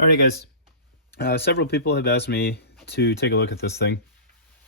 Alright guys, several people have asked me to take a look at this thing.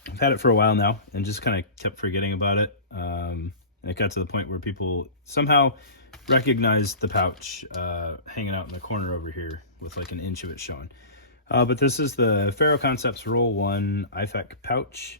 I've had it for a while now and just kind of kept forgetting about it. And it got to the point where people somehow recognized the pouch hanging out in the corner over here with like an inch of it showing. But this is the Ferro Concepts Roll 1 IFAK pouch,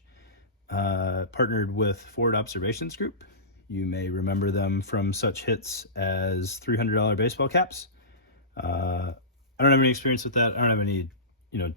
partnered with Forward Observations Group. You may remember them from such hits as $300 baseball caps. I don't have any experience with that. I don't have any,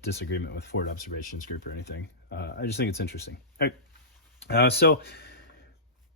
disagreement with Forward Observations Group or anything. I just think it's interesting. All right. So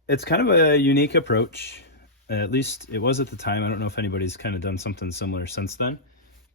it's kind of a unique approach. At least it was at the time. I don't know if anybody's kind of done something similar since then,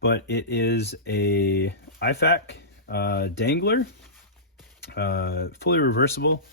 but it is a IFAK dangler, fully reversible,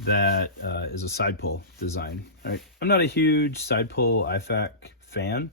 that is a side pull design. All right. I'm not a huge side pull IFAK fan.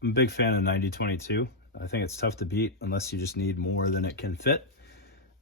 I'm a big fan of 90-22. I think it's tough to beat unless you just need more than it can fit.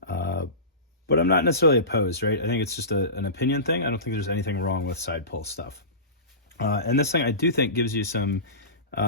But I'm not necessarily opposed, right? I think it's just an opinion thing. I don't think there's anything wrong with side pull stuff. And this thing I do think gives you some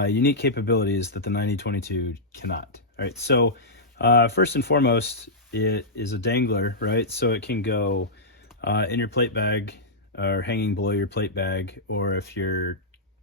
unique capabilities that the 90-22 cannot. All right, so first and foremost, it is a dangler, right? So it can go in your plate bag or hanging below your plate bag, or if your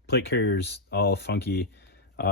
plate carrier's all funky,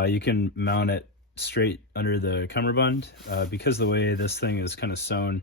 you can mount it straight under the cummerbund. Because the way this thing is kind of sewn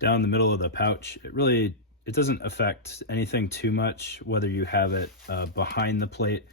down the middle of the pouch, it doesn't affect anything too much, whether you have it behind the plate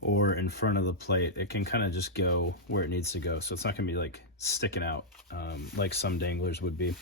or in front of the plate. It can kind of just go where it needs to go, so it's not going to be like sticking out like some danglers would be.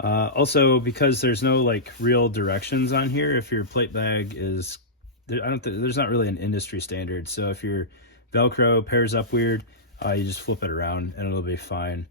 Also, because there's no like real directions on here, if your plate bag is there's not really an industry standard. So if your Velcro pairs up weird, you just flip it around and it'll be fine.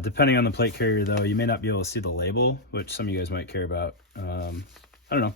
Depending on the plate carrier though, you may not be able to see the label, which some of you guys might care about. I don't know,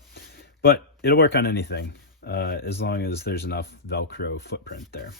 but it'll work on anything as long as there's enough Velcro footprint there.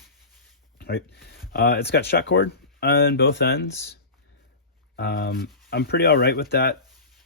Right? It's got shot cord on both ends. I'm pretty all right with that,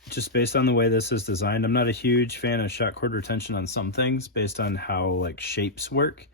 just based on the way this is designed. I'm not a huge fan of shot cord retention on some things based on how like shapes work.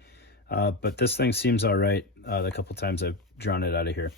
But this thing seems all right the couple times I've drawn it out of here.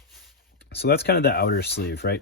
So that's kind of the outer sleeve, right?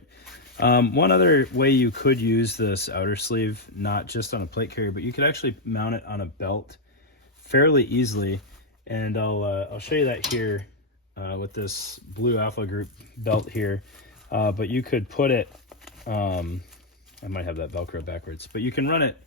One other way you could use this outer sleeve, not just on a plate carrier, but you could actually mount it on a belt fairly easily. And I'll show you that here with this blue Alpha Group belt here. But you could put it, I might have that Velcro backwards, but you can run it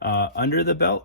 under the belt,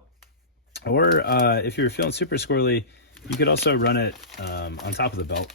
or if you're feeling super squirrely, you could also run it on top of the belt,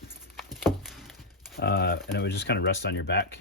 and it would just kind of rest on your back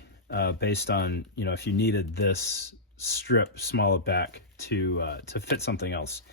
based on, if you needed this strip small back to fit something else,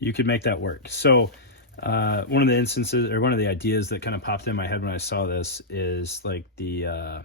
you could make that work. So one of the instances, or one of the ideas that kind of popped in my head when I saw this is like the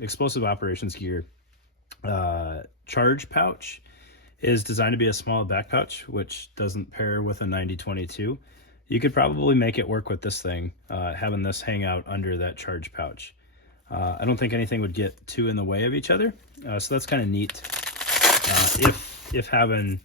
explosive operations gear charge pouch is designed to be a small back pouch, which doesn't pair with a 90-22. You could probably make it work with this thing, having this hang out under that charge pouch. I don't think anything would get too in the way of each other, so that's kind of neat. If having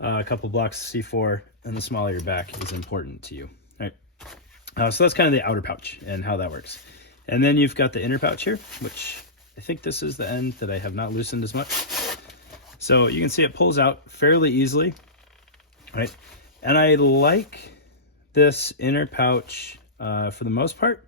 a couple blocks of C4 and the smaller your back is important to you. All right. So that's kind of the outer pouch and how that works. And then you've got the inner pouch here, which I think this is the end that I have not loosened as much. So you can see it pulls out fairly easily, right? And I like this inner pouch for the most part.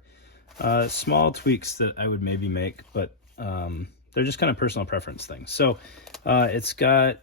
Small tweaks that I would maybe make, but they're just kind of personal preference things. So it's got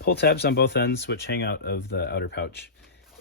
pull tabs on both ends, which hang out of the outer pouch.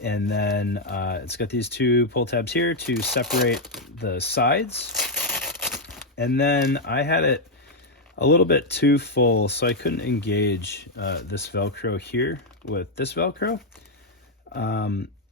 And then it's got these two pull tabs here to separate the sides. And then I had it a little bit too full, so I couldn't engage this Velcro here with this Velcro.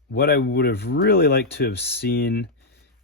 What I would have really liked to have seen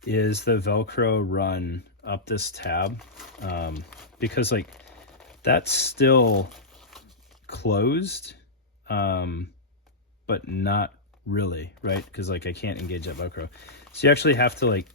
is the Velcro run up this tab, because like that's still closed, but not really, right? Because like I can't engage that Velcro. So you actually have to like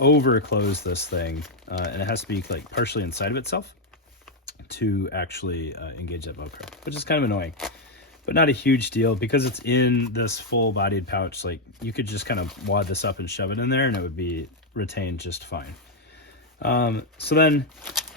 over close this thing, and it has to be like partially inside of itself to actually engage that Velcro, which is kind of annoying, but not a huge deal because it's in this full bodied pouch. Like you could just kind of wad this up and shove it in there and it would be retained just fine. So then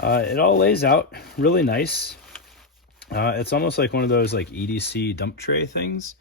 it all lays out really nice. It's almost like one of those like EDC dump tray things.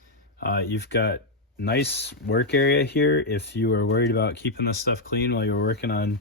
You've got nice work area here if you are worried about keeping this stuff clean while you're working on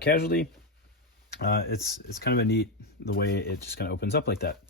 casualty. It's kind of a neat the way it just kind of opens up like that.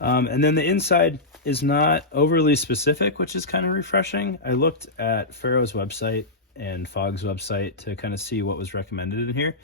And then the inside is not overly specific, which is kind of refreshing. I looked at Ferro's website and Fog's website to kind of see what was recommended in here.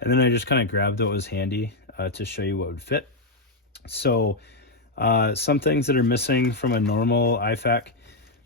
And then I just kind of grabbed what was handy to show you what would fit. So some things that are missing from a normal IFAK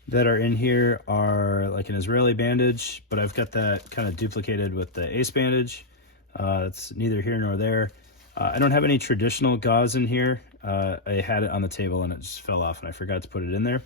that are in here are like an Israeli bandage, but I've got that kind of duplicated with the ACE bandage. It's neither here nor there. I don't have any traditional gauze in here. I had it on the table and it just fell off and I forgot to put it in there.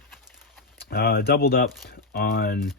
Doubled up on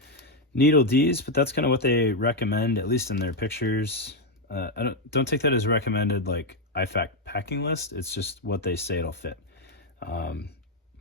needle Ds, but that's kind of what they recommend, at least in their pictures. I don't take that as recommended like IFAK packing list. It's just what they say it'll fit.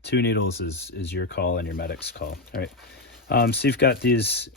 2 needles is your call and your medic's call. All right. So you've got these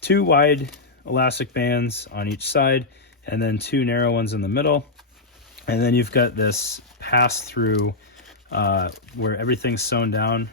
2 wide elastic bands on each side and then 2 narrow ones in the middle. And then you've got this pass through where everything's sewn down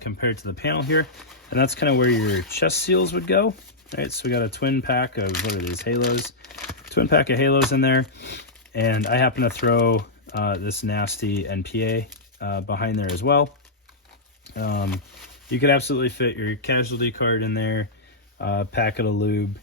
compared to the panel here. And that's kind of where your chest seals would go. All right, so we got a twin pack of, what are these, halos? Twin pack of halos in there. And I happen to throw this nasty NPA behind there as well. You could absolutely fit your casualty card in there, packet of lube,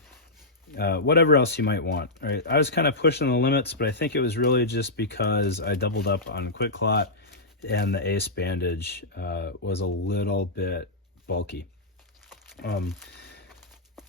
whatever else you might want. All right, I was kind of pushing the limits, but I think it was really just because I doubled up on Quick Clot and the ACE bandage was a little bit bulky.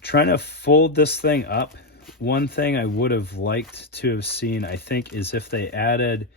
Trying to fold this thing up, one thing I would have liked to have seen, I think, is if they added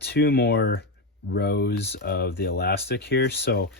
2 more rows of the elastic here. So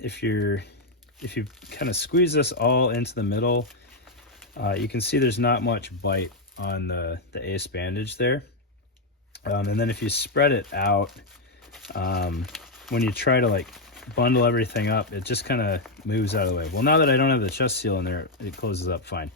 if you kind of squeeze this all into the middle, you can see there's not much bite on the ACE bandage there. And then if you spread it out, when you try to like bundle everything up, it just kind of moves out of the way. Well, now that I don't have the chest seal in there, it closes up fine.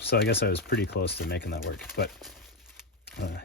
So I guess I was pretty close to making that work, but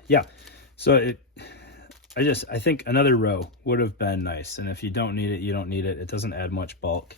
yeah. So I think another row would have been nice. And if you don't need it, you don't need it. It doesn't add much bulk.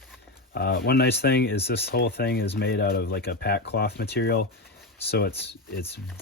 One nice thing is this whole thing is made out of like a pack cloth material. So it's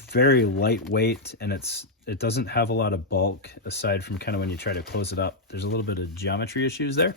very lightweight and it doesn't have a lot of bulk aside from kind of when you try to close it up. There's a little bit of geometry issues there,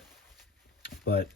but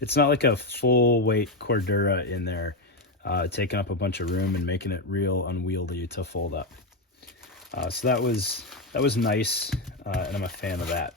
it's not like a full weight Cordura in there, taking up a bunch of room and making it real unwieldy to fold up. So that was nice, and I'm a fan of that.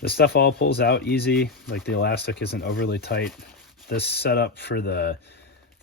The stuff all pulls out easy, like the elastic isn't overly tight. This setup for the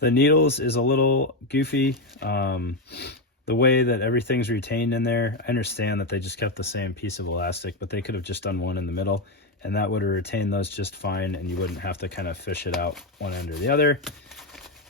needles is a little goofy. The way that everything's retained in there, I understand that they just kept the same piece of elastic, but they could have just done one in the middle, and that would have retained those just fine, and you wouldn't have to kind of fish it out one end or the other.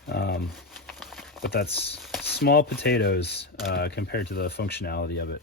But that's small potatoes compared to the functionality of it.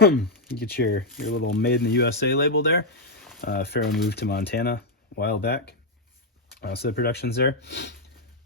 You get your little Made in the USA label there. Ferro moved to Montana a while back, so the production's there.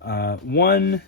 One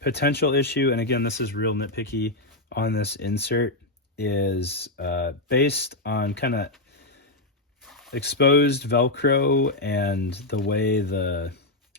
potential issue, and again, this is real nitpicky on this insert, is based on kind of exposed Velcro and the way the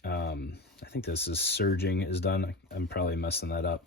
I think this is serging is done. I'm probably messing that up.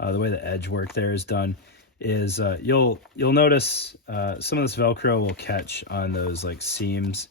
The way the edge work there is done is you'll notice some of this Velcro will catch on those like seams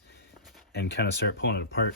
and kind of start pulling it apart.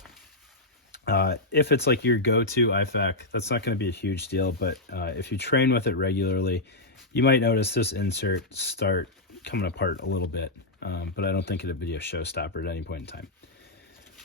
If it's like your go-to IFAK, that's not going to be a huge deal, but if you train with it regularly, you might notice this insert start coming apart a little bit, but I don't think it'd be a showstopper at any point in time.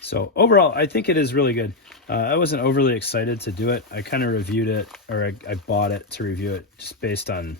So overall, I think it is really good. I wasn't overly excited to do it. I kind of reviewed it, or I bought it to review it just based on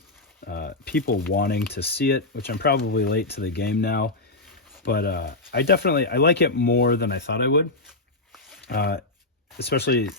people wanting to see it, which I'm probably late to the game now, but I like it more than I thought I would. Especially,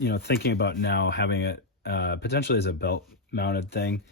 thinking about now having it potentially as a belt mounted thing.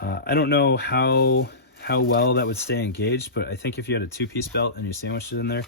I don't know how well that would stay engaged, but I think if you had a 2-piece belt and you sandwiched it in there,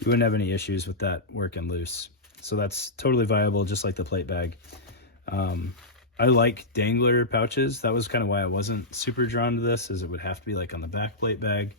you wouldn't have any issues with that working loose. So that's totally viable, just like the plate bag. I like dangler pouches. That was kind of why I wasn't super drawn to this, is it would have to be like on the back plate bag.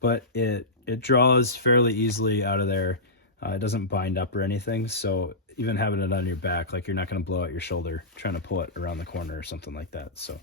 But it draws fairly easily out of there. It doesn't bind up or anything. So even having it on your back, like you're not going to blow out your shoulder trying to pull it around the corner or something like that. So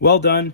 well done.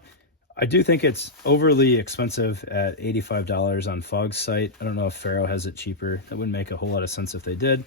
I do think it's overly expensive at $85 on Fogg's site. I don't know if Ferro has it cheaper. That wouldn't make a whole lot of sense if they did,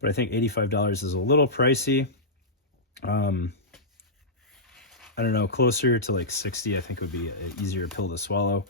but I think $85 is a little pricey. I don't know, closer to like 60 I think would be an easier pill to swallow,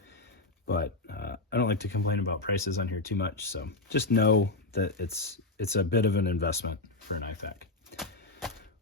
but I don't like to complain about prices on here too much, so just know that it's a bit of an investment for an IFAK.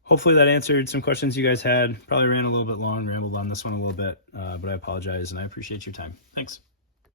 Hopefully that answered some questions you guys had. Probably ran a little bit long, rambled on this one a little bit, but I apologize and I appreciate your time. Thanks.